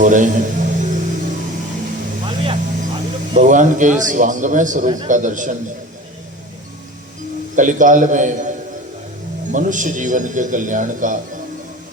हो रहे हैं। भगवान के इस वांगमय स्वरूप का दर्शन कलिकाल में मनुष्य जीवन के कल्याण का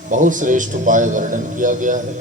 बहुत श्रेष्ठ उपाय वर्णन किया गया है।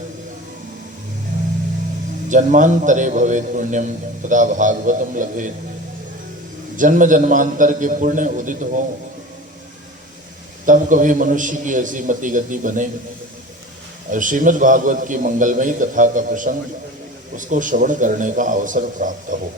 जन्मांतरे भवेत् पुण्यम तदा भागवतम लभेत्। जन्म जन्मांतर के पुण्य उदित हो तब कभी मनुष्य की ऐसी मति गति बने और श्रीमद् भागवत की मंगलमयी कथा का प्रसंग उसको श्रवण करने का अवसर प्राप्त हो।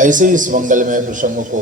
ऐसे इस मंगलमय प्रसंग को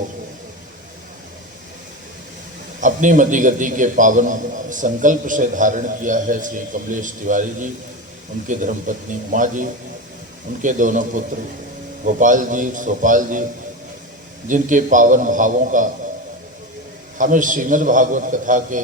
अपनी मति गति के पावन संकल्प से धारण किया है श्री कमलेश तिवारी जी, उनके धर्मपत्नी उमा जी, उनके दोनों पुत्र गोपाल जी, सोपाल जी, जिनके पावन भावों का हमें श्रीमद् भागवत कथा के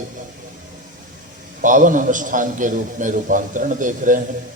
पावन अनुष्ठान के रूप में रूपांतरण देख रहे हैं।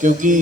क्योंकि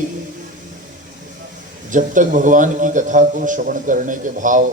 जब तक भगवान की कथा को श्रवण करने के भाव,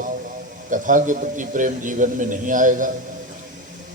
कथा के प्रति प्रेम जीवन में नहीं आएगा,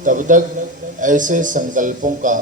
तब तक ऐसे संकल्पों का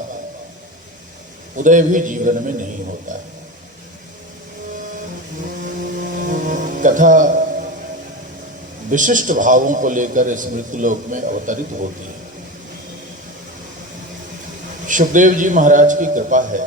उदय भी जीवन में नहीं होता है। कथा विशिष्ट भावों को लेकर इस मृत्युलोक में अवतरित होती है। सुखदेव जी महाराज की कृपा है।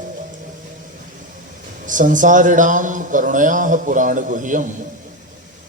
संसारिणाम करुणया पुराण गुह्यम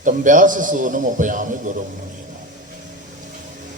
तम व्यास सोनम उपयामि गुरु मुनि।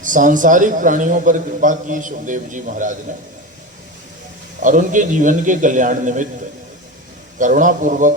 सांसारिक प्राणियों पर कृपा की सुखदेव जी महाराज ने और उनके जीवन के कल्याण निमित्त करुणापूर्वक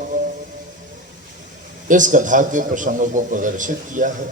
इस कथा के प्रसंग को प्रदर्शित किया है।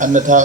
अन्यथा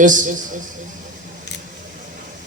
इस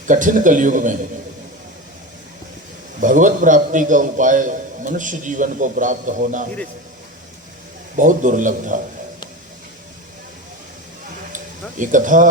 कठिन कलयुग में भगवत प्राप्ति का उपाय मनुष्य जीवन को प्राप्त होना बहुत दुर्लभ था। ये कथा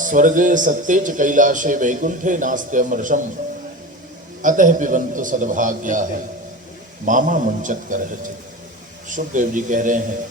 स्वर्गे सत्ये च कैलाशे वैकुंठे नास्ते अमृषम अतः पिबन्तु सद्भाग्या है मामा मुंचत करहिचित्। सुखदेव जी कह रहे हैं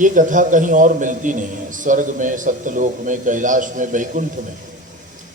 ये कथा कहीं और मिलती नहीं है। स्वर्ग में, सत्यलोक में, कैलाश में, वैकुंठ में,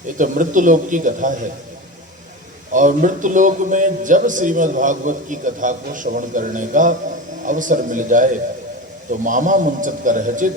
ये तो मृत्युलोक की कथा है। और मृत्युलोक में जब श्रीमद् भागवत की कथा को श्रवण करने का अवसर मिल जाए तो मामा मुंचत करहिचित्,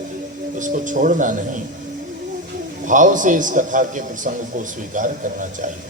इसको छोड़ना नहीं, भाव से इस कथा के प्रसंग को स्वीकार करना चाहिए।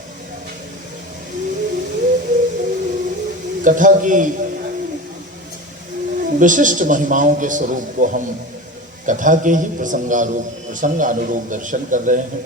कथा की विशिष्ट महिमाओं के स्वरूप को हम कथा के ही प्रसंगानुरूप दर्शन कर रहे हैं।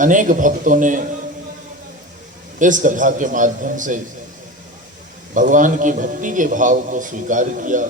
अनेक भक्तों ने इस कथा के माध्यम से भगवान की भक्ति के भाव को स्वीकार किया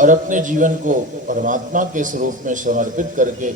और अपने जीवन को परमात्मा के स्वरूप में समर्पित करके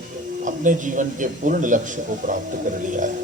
अपने जीवन के पूर्ण लक्ष्य को प्राप्त कर लिया है।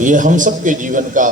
ये हम सबके जीवन का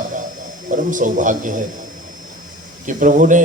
परम सौभाग्य है कि प्रभु ने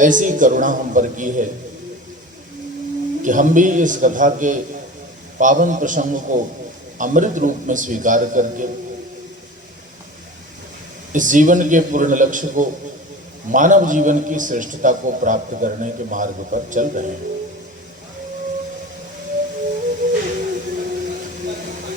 ऐसी करुणा हम पर की है कि हम भी इस कथा के पावन प्रसंग को अमृत रूप में स्वीकार करके इस जीवन के पूर्ण लक्ष्य को, मानव जीवन की श्रेष्ठता को प्राप्त करने के मार्ग पर चल रहे हैं।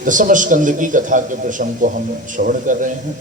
दशम स्कंद की कथा के प्रसंग को हम श्रवण कर रहे हैं।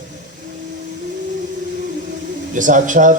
ये साक्षात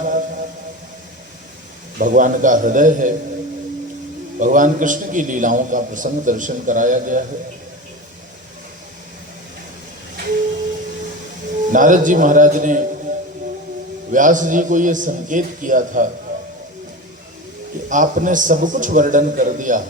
भगवान का हृदय है। भगवान कृष्ण की लीलाओं का प्रसंग दर्शन कराया गया है। नारद जी महाराज ने व्यास जी को ये संकेत किया था कि आपने सब कुछ वर्णन कर दिया,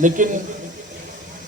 लेकिन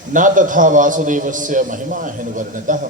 ना तथा वासुदेवस्य महिमा है वर्णितः।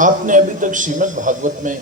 आपने अभी तक श्रीमद् भागवत में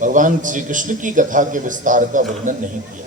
भगवान श्री कृष्ण की कथा के विस्तार का वर्णन नहीं किया।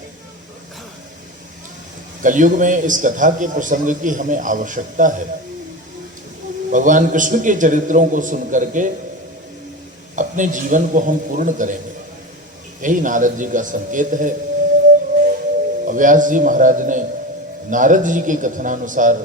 कलयुग में इस कथा के प्रसंग की हमें आवश्यकता है। भगवान कृष्ण के चरित्रों को सुन करके अपने जीवन को हम पूर्ण करेंगे, यही नारद जी का संकेत है। और व्यास जी महाराज ने नारद जी के कथनानुसार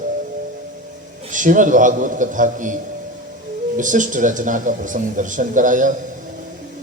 श्रीमद् भागवत कथा की विशिष्ट रचना का प्रसंग दर्शन कराया।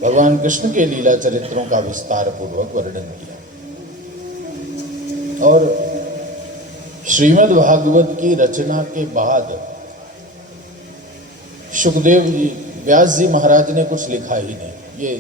भगवान कृष्ण के लीला चरित्रों का विस्तार पूर्वक वर्णन किया। और श्रीमद् भागवत की रचना के बाद सुखदेव जी, व्यास जी महाराज ने कुछ लिखा ही नहीं। ये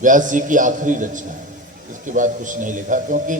व्यास जी की आखिरी रचना है, इसके बाद कुछ नहीं लिखा, क्योंकि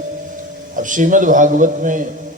अब श्रीमद् भागवत में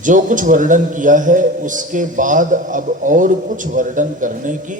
जो कुछ वर्णन किया है उसके बाद अब और कुछ वर्णन करने की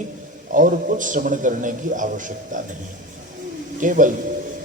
और कुछ श्रवण करने की आवश्यकता नहीं है। केवल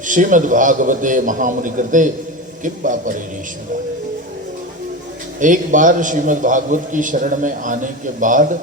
श्रीमद् भागवते महामुनि कृते किंबा परिरीश्वरा, एक बार श्रीमद् भागवत की शरण में आने के बाद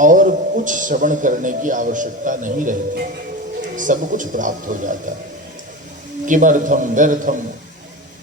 और कुछ श्रवण करने की आवश्यकता नहीं रहती, सब कुछ प्राप्त हो जाता है। किमर्थम व्यर्थम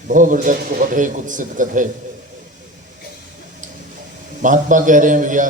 भो व्रजत पथे कुत्सित कथे। महात्मा कह रहे हैं भैया,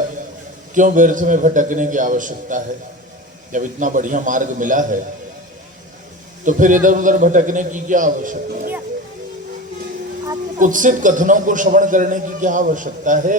क्यों व्यर्थ में भटकने की आवश्यकता है? जब इतना बढ़िया मार्ग मिला है तो फिर इधर उधर भटकने की क्या आवश्यकता है? कुत्सित कथनों को श्रवण करने की क्या आवश्यकता है?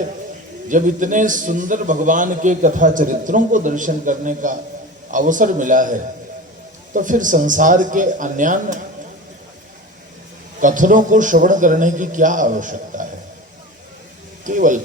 जब इतने सुंदर भगवान के कथा चरित्रों को दर्शन करने का अवसर मिला है तो फिर संसार के अन्य कथनों को श्रवण करने की क्या आवश्यकता है? केवल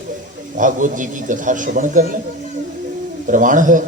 भागवत जी की कथा श्रवण कर लें। प्रमाण है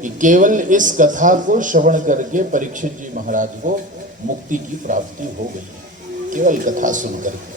कि केवल इस कथा को श्रवण करके परीक्षित जी महाराज को मुक्ति की प्राप्ति हो गई है, केवल कथा सुनकर के।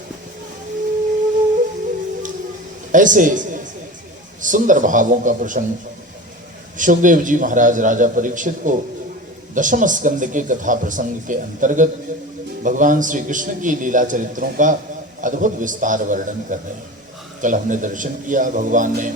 ऐसे सुंदर भावों का प्रसंग सुखदेव जी महाराज राजा परीक्षित को दशम स्कंद के कथा प्रसंग के अंतर्गत भगवान श्री कृष्ण की लीला चरित्रों का अद्भुत विस्तार वर्णन कर रहे हैं। कल हमने दर्शन किया, भगवान ने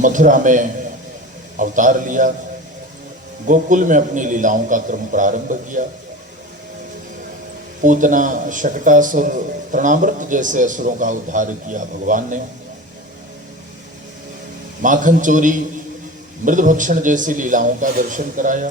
मथुरा में अवतार लिया, गोकुल में अपनी लीलाओं का क्रम प्रारंभ किया। पूतना, शकटासुर, तृणामृत जैसे असुरों का उद्धार किया भगवान ने। माखन चोरी, मृद भक्षण जैसी लीलाओं का दर्शन कराया।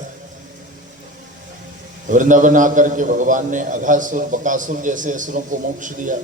वृंदावन आकर के भगवान ने अघासुर, बकासुर जैसे असुरों को मोक्ष दिया।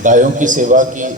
गायों की सेवा की,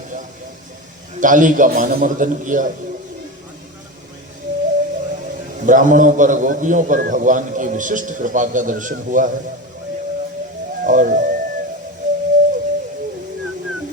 काली का मानमर्दन किया। ब्राह्मणों पर, गोपियों पर भगवान की विशिष्ट कृपा का दर्शन हुआ है। और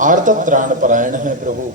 आर्तत्राण परायण है प्रभु,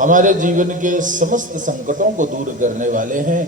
हमारे जीवन के समस्त संकटों को दूर करने वाले हैं।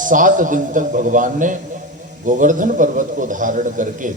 7 दिन तक भगवान ने गोवर्धन पर्वत को धारण करके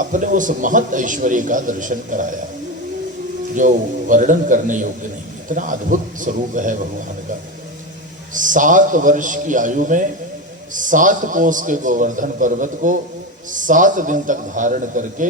अपने उस महत ऐश्वर्य का दर्शन कराया जो वर्णन करने योग्य नहीं। इतना अद्भुत स्वरूप है भगवान का। 7 वर्ष की आयु में 7 कोस के गोवर्धन पर्वत को 7 दिन तक धारण करके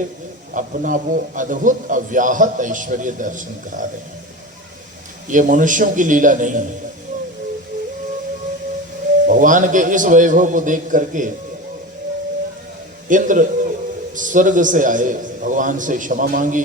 अपना वो अद्भुत अव्याहत ऐश्वर्य दर्शन करा रहे हैं। ये मनुष्यों की लीला नहीं है। भगवान के इस वैभव को देख करके इंद्र स्वर्ग से आए, भगवान से क्षमा मांगी,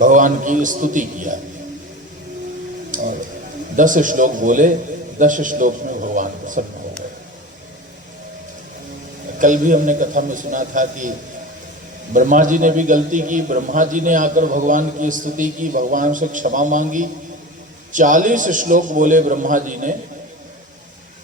भगवान की स्तुति किया और 10 श्लोक बोले। 10 श्लोक में भगवान प्रसन्न हो गए। कल भी हमने कथा में सुना था कि ब्रह्मा जी ने भी गलती की। ब्रह्मा जी ने आकर भगवान की स्तुति की, भगवान से क्षमा मांगी। 40 श्लोक बोले ब्रह्मा जी ने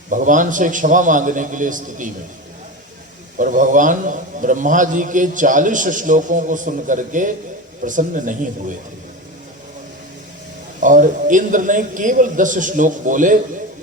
भगवान से क्षमा मांगने के लिए स्तुति में, पर भगवान ब्रह्मा जी के 40 श्लोकों को सुनकर के प्रसन्न नहीं हुए थे। और इंद्र ने केवल 10 श्लोक बोले।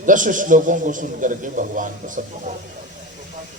10 श्लोकों को सुनकर के भगवान प्रसन्न हुए।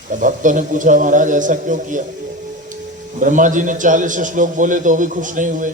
तो भक्तों ने पूछा, महाराज ऐसा क्यों किया? ब्रह्मा जी ने 40 श्लोक बोले तो भी खुश नहीं हुए।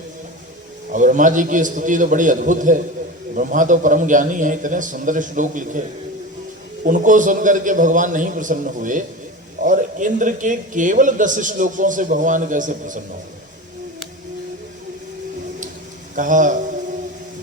और ब्रह्मा जी की स्तुति तो बड़ी अद्भुत है, ब्रह्मा तो परम ज्ञानी है, इतने सुंदर श्लोक लिखे, उनको सुनकर के भगवान नहीं प्रसन्न हुए। और इंद्र के केवल 10 श्लोकों से भगवान कैसे प्रसन्न हुए? कहा,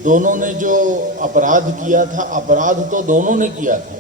दोनों ने जो अपराध किया था, अपराध तो दोनों ने किया था,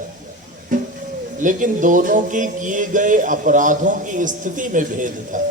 लेकिन दोनों के किए गए अपराधों की स्थिति में भेद था।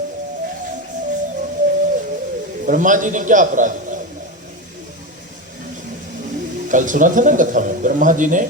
ब्रह्मा जी ने क्या अपराध किया? कल सुना था ना कथा में, ब्रह्मा जी ने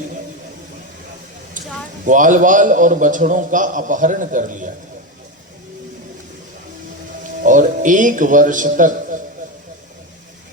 ग्वाल बाल और बछड़ों का अपहरण कर लिया और 1 वर्ष तक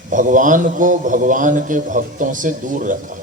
भगवान को भगवान के भक्तों से दूर रखा।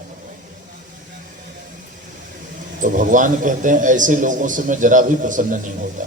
तो भगवान कहते हैं ऐसे लोगों से मैं जरा भी प्रसन्न नहीं होता।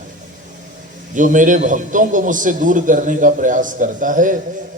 जो मेरे भक्तों को मुझसे दूर करने का प्रयास करता है,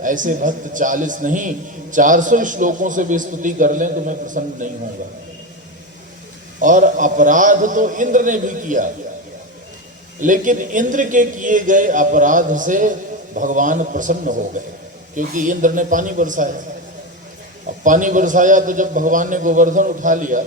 ऐसे भक्त 40 नहीं 400 श्लोकों से भी स्तुति कर लें तो मैं प्रसन्न नहीं होऊंगा। और अपराध तो इंद्र ने भी किया, लेकिन इंद्र के किए गए अपराध से भगवान प्रसन्न हो गए, क्योंकि इंद्र ने पानी बरसाया। अब पानी बरसाया तो जब भगवान ने गोवर्धन उठा लिया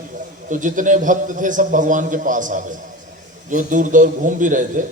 तो जितने भक्त थे सब भगवान के पास आ गए। जो दूर दूर घूम भी रहे थे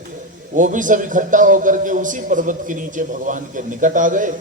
वो भी सब इकट्ठा होकर के उसी पर्वत के नीचे भगवान के निकट आ गए।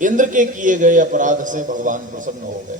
इंद्र के किए गए अपराध से भगवान प्रसन्न हो गए।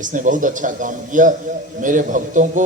इसने बहुत अच्छा काम किया, मेरे भक्तों को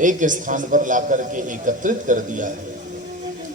एक स्थान पर ला करके एकत्रित कर दिया है,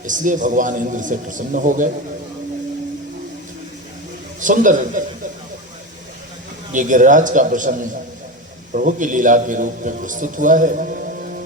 इसलिए भगवान इंद्र से प्रसन्न हो गए। सुंदर ये गिरिराज का प्रसंग प्रभु की लीला के रूप में प्रस्तुत हुआ है।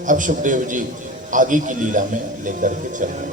अब सुखदेव जी आगे की लीला में लेकर के चल रहे हैं।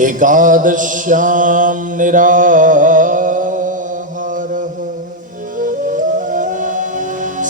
एकादश्याम निराहारः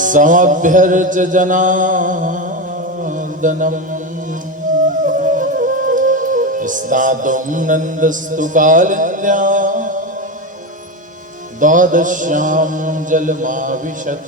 समभ्यर्च जनार्दनम् स्नातुं नन्दस्तु कालिन्द्याम् द्वादश्याम जलमाविशत।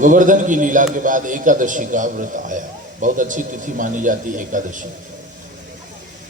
गोवर्धन की लीला के बाद एकादशी का व्रत आया। बहुत अच्छी तिथि मानी जाती है एकादशी।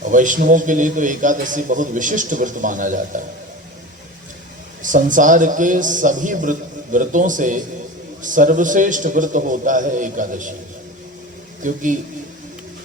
वैष्णवों के लिए तो एकादशी बहुत विशिष्ट व्रत माना जाता है। संसार के सभी व्रतों से सर्वश्रेष्ठ व्रत होता है एकादशी, क्योंकि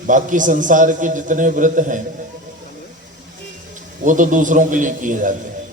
बाकी संसार के जितने व्रत हैं वो तो दूसरों के लिए किए जाते हैं।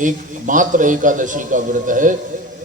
एकमात्र एकादशी का व्रत है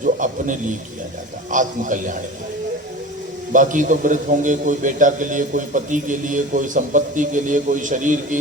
जो अपने लिए किया जाता है, आत्म कल्याण के लिए। बाकी तो व्रत होंगे कोई बेटा के लिए, कोई पति के लिए, कोई संपत्ति के लिए, कोई शरीर की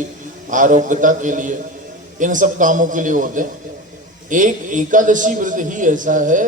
आरोग्यता के लिए, इन सब कामों के लिए होते हैं। एक एकादशी व्रत ही ऐसा है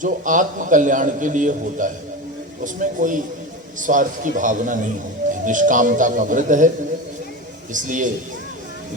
जो आत्म कल्याण के लिए होता है। उसमें कोई स्वार्थ की भावना नहीं होती, निष्कामता का व्रत है। इसलिए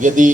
यदि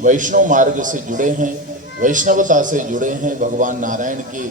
वैष्णव मार्ग से जुड़े हैं, वैष्णवता से जुड़े हैं, भगवान नारायण की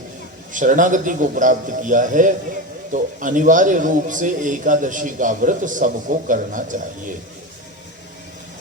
शरणागति को प्राप्त किया है, तो अनिवार्य रूप से एकादशी का व्रत सबको करना चाहिए।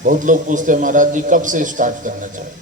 बहुत लोग पूछते हैं महाराज जी कब से स्टार्ट करना चाहिए?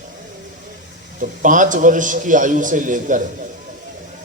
तो 5 वर्ष की आयु से लेकर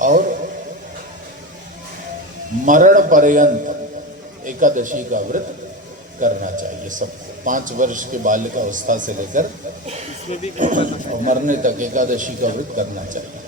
और मरण पर्यंत एकादशी का व्रत करना चाहिए सबको। 5 वर्ष के बालिका अवस्था से लेकर और मरने तक एकादशी का व्रत करना चाहिए।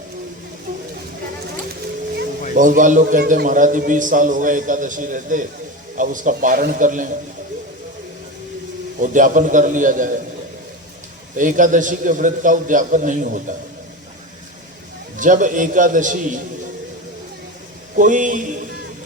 बहुत बार लोग कहते हैं महाराज जी 20 साल हो गए एकादशी रहते, अब उसका पारण कर लें, उद्यापन कर लिया जाए। तो एकादशी के व्रत का उद्यापन नहीं होता। जब एकादशी कोई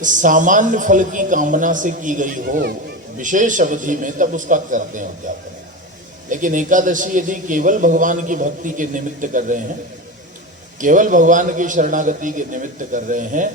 सामान्य फल की कामना से की गई हो विशेष अवधि में, तब उसका करते हैं उद्यापन। लेकिन एकादशी यदि केवल भगवान की भक्ति के निमित्त कर रहे हैं, केवल भगवान की शरणागति के निमित्त कर रहे हैं,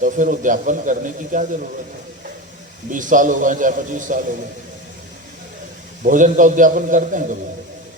तो फिर उद्यापन करने की क्या जरूरत है? 20 साल हो गए चाहे 25 साल हो गए, भोजन का उद्यापन करते हैं कभी?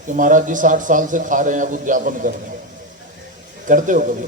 कि महाराज जी 60 साल से खा रहे हैं अब उद्यापन कर रहे हैं, करते हो कभी?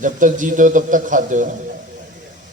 जब तक जीते हो तब तक खाते हो।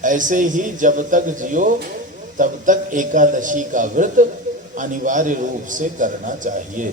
ऐसे ही जब तक जियो तब तक एकादशी का व्रत अनिवार्य रूप से करना चाहिए।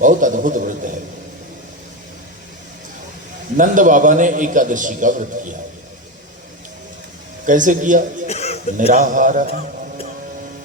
बहुत अद्भुत व्रत है। नंद बाबा ने एकादशी का व्रत किया। कैसे किया?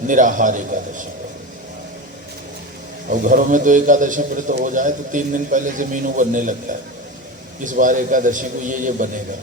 निराहार एकादशी का। और घरों में तो एकादशी व्रत हो जाए तो 3 दिन पहले से मेनू बनने लगता है। इस बार एकादशी को ये बनेगा।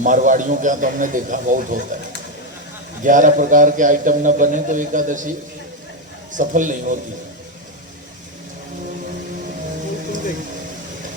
मारवाड़ियों के यहाँ तो हमने देखा बहुत होता है, 11 प्रकार के आइटम न बने तो एकादशी सफल नहीं होती।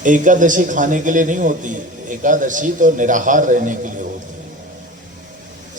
एकादशी खाने के लिए नहीं होती, एकादशी तो निराहार रहने के लिए होती है।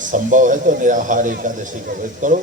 संभव है तो निराहार एकादशी का व्रत करो,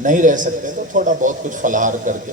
नहीं रह सकते तो थोड़ा बहुत कुछ फलाहार करके,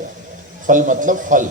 फल मतलब फल,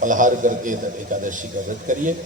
फलाहार करके एकादशी का व्रत करिए।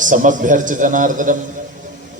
समभ्यर्च जनार्दनम,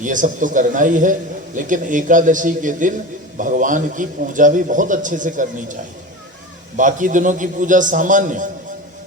ये सब तो करना ही है, लेकिन एकादशी के दिन भगवान की पूजा भी बहुत अच्छे से करनी चाहिए। बाकी दिनों की पूजा सामान्य,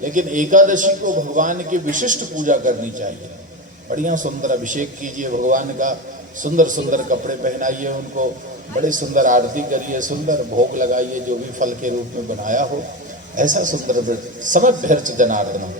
लेकिन एकादशी को भगवान की विशिष्ट पूजा करनी चाहिए। बढ़िया सुंदर अभिषेक कीजिए भगवान का, सुंदर सुंदर कपड़े पहनाइए उनको, बड़े सुंदर आरती करिए, सुंदर भोग लगाइए जो भी फल के रूप में बनाया हो, ऐसा सुंदर व्रत समभ्यर्च जनार्दनम।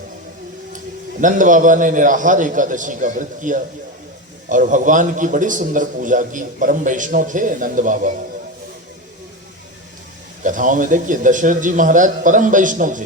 नंद बाबा ने निराहार एकादशी का व्रत किया और भगवान की बड़ी सुंदर पूजा की। परम वैष्णव थे नंद बाबा। कथाओं में देखिए दशरथ जी महाराज परम वैष्णव थे।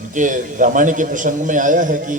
उनके रामायण के प्रसंग में आया है कि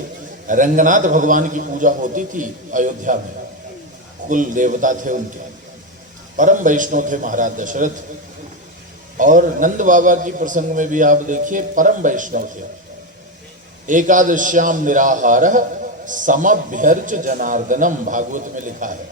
रंगनाथ भगवान की पूजा होती थी अयोध्या में, कुल देवता थे उनके, परम वैष्णव थे महाराज दशरथ। और नंद बाबा की प्रसंग में भी आप देखिए परम वैष्णव थे। एकादश्याम निराहारः समभ्यर्च जनार्दनम, भागवत में लिखा है।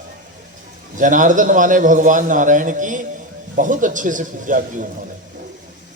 जनार्दन माने भगवान नारायण की बहुत अच्छे से पूजा की उन्होंने,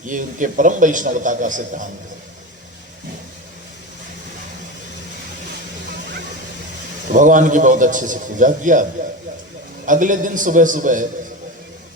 ये उनके परम वैष्णवता का सिद्धांत है। भगवान की बहुत अच्छे से पूजा किया। अगले दिन सुबह सुबह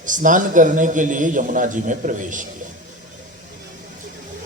स्नान करने के लिए यमुना जी में प्रवेश किया।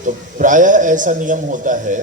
तो प्रायः ऐसा नियम होता है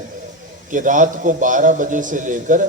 कि रात को 12 बजे से लेकर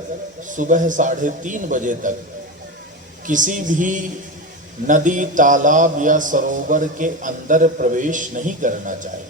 सुबह 3:30 बजे तक किसी भी नदी, तालाब या सरोवर के अंदर प्रवेश नहीं करना चाहिए,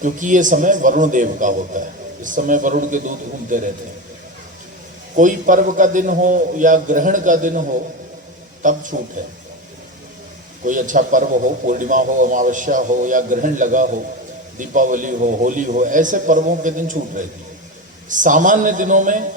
क्योंकि ये समय वरुण देव का होता है। इस समय वरुण के दूत घूमते रहते हैं। कोई पर्व का दिन हो या ग्रहण का दिन हो तब छूट है। कोई अच्छा पर्व हो, पूर्णिमा हो, अमावस्या हो या ग्रहण लगा हो, दीपावली हो, होली हो, ऐसे पर्वों के दिन छूट रहती है। सामान्य दिनों में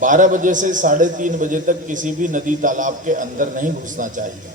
12 बजे से 3:30 बजे तक किसी भी नदी तालाब के अंदर नहीं घुसना चाहिए,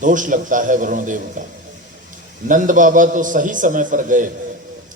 दोष लगता है वरुण देव का। नंद बाबा तो सही समय पर गए।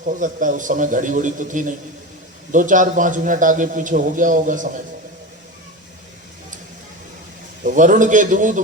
हो सकता है उस समय घड़ी वड़ी तो थी नहीं, 2-4-5 मिनट आगे पीछे हो गया होगा समय। तो वरुण के दूत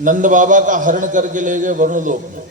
नंद बाबा का हरण करके ले गए वरुण लोक में।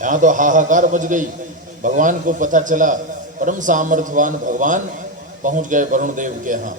यहाँ तो हाहाकार मच गई। भगवान को पता चला, परम सामर्थ्यवान भगवान पहुंच गए वरुण देव के यहाँ।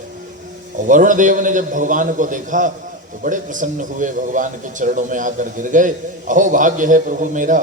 और वरुण देव ने जब भगवान को देखा तो बड़े प्रसन्न हुए, भगवान के चरणों में आकर गिर गए। अहो भाग्य है प्रभु मेरा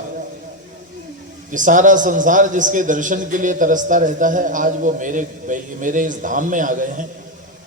कि सारा संसार जिसके दर्शन के लिए तरसता रहता है, आज वो मेरे इस धाम में आ गए हैं।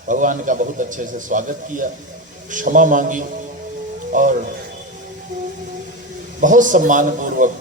भगवान का बहुत अच्छे से स्वागत किया, क्षमा मांगी और बहुत सम्मानपूर्वक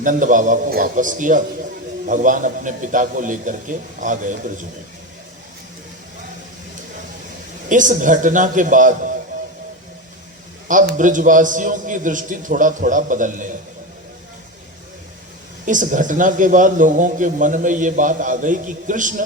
नंद बाबा को वापस किया। भगवान अपने पिता को लेकर के आ गए ब्रज में। इस घटना के बाद अब ब्रजवासियों की दृष्टि थोड़ा थोड़ा बदलने लगी। इस घटना के बाद लोगों के मन में ये बात आ गई कि कृष्ण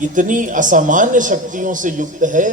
इतनी असामान्य शक्तियों से युक्त है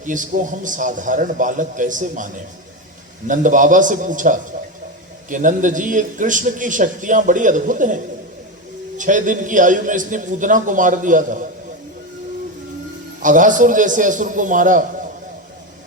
कि इसको हम साधारण बालक कैसे माने। नंद बाबा से पूछा कि नंद जी, ये कृष्ण की शक्तियां बड़ी अद्भुत हैं। 6 दिन की आयु में इसने पूतना को मार दिया था, अघासुर जैसे असुर को मारा,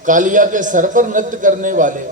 कालिया के सर पर नृत्य करने वाले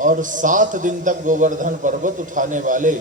और 7 दिन तक गोवर्धन पर्वत उठाने वाले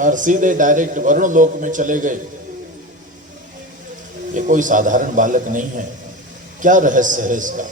और सीधे डायरेक्ट वरुण लोक में चले गए। ये कोई साधारण बालक नहीं है, क्या रहस्य है इसका?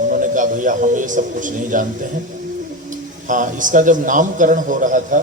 उन्होंने कहा भैया हम ये सब कुछ नहीं जानते हैं। हाँ, इसका जब नामकरण हो रहा था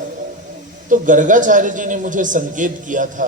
तो गर्गाचार्य जी ने मुझे संकेत किया था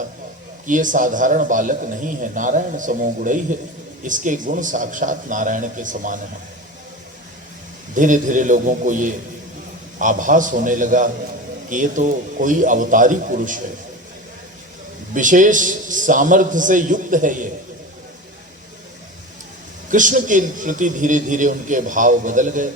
कि ये साधारण बालक नहीं है, नारायण समो गुणई है, इसके गुण साक्षात नारायण के समान हैं। धीरे धीरे लोगों को ये आभास होने लगा कि ये तो कोई अवतारी पुरुष है, विशेष सामर्थ्य से युक्त है। ये कृष्ण के प्रति धीरे धीरे उनके भाव बदल गए।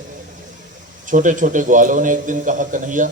छोटे छोटे ग्वालों ने एक दिन कहा, कन्हैया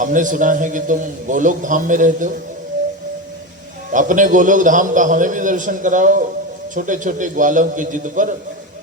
हमने सुना है कि तुम गोलोक धाम में रहते हो, अपने गोलोक धाम का हमें भी दर्शन कराओ। छोटे छोटे ग्वालों की जिद पर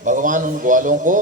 भगवान उन ग्वालों को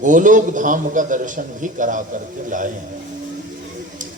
गोलोक धाम का दर्शन भी करा करके लाए हैं।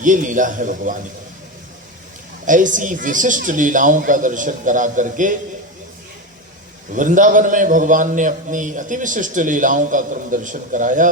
ये लीला है भगवान की। ऐसी विशिष्ट लीलाओं का दर्शन करा करके वृंदावन में भगवान ने अपनी अति विशिष्ट लीलाओं का क्रम दर्शन कराया।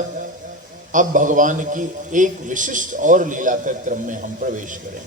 अब भगवान की एक विशिष्ट और लीला के क्रम में हम प्रवेश करें।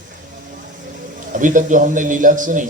अभी तक जो हमने लीला सुनी,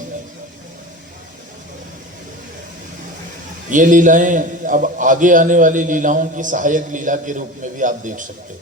ये लीलाएं अब आगे आने वाली लीलाओं की सहायक लीला के रूप में भी आप देख सकते हो।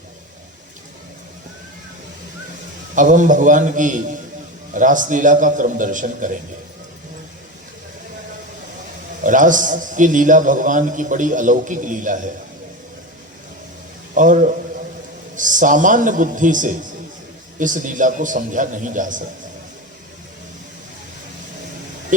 अब हम भगवान की रासलीला का क्रम दर्शन करेंगे। रास की लीला भगवान की बड़ी अलौकिक लीला है और सामान्य बुद्धि से इस लीला को समझा नहीं जा सकता।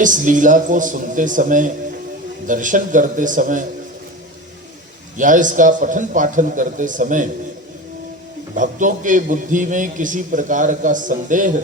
इस लीला को सुनते समय, दर्शन करते समय या इसका पठन पाठन करते समय भक्तों के बुद्धि में किसी प्रकार का संदेह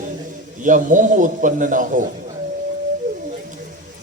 या मोह उत्पन्न ना हो,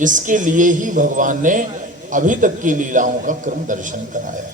इसके लिए ही भगवान ने अभी तक की लीलाओं का क्रम दर्शन कराया।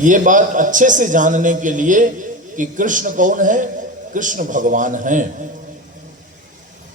ये बात अच्छे से जानने के लिए कि कृष्ण कौन है। कृष्ण भगवान हैं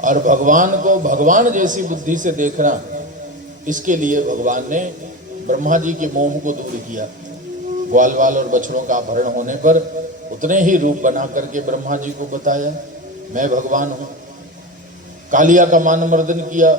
और भगवान को भगवान जैसी बुद्धि से देखना, इसके लिए भगवान ने ब्रह्मा जी के मोह को दूर किया। ग्वाल वाल और बछड़ों का अपहरण होने पर उतने ही रूप बना करके ब्रह्मा जी को बताया, मैं भगवान हूं। कालिया का मान मर्दन किया,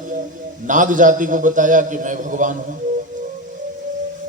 नाग जाति को बताया कि मैं भगवान हूं।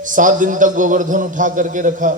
7 दिन तक गोवर्धन उठा करके रखा,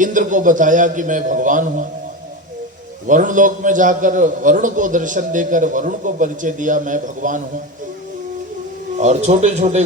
इंद्र को बताया कि मैं भगवान हूं। वरुण लोक में जाकर वरुण को दर्शन देकर वरुण को परिचय दिया, मैं भगवान हूं। और छोटे छोटे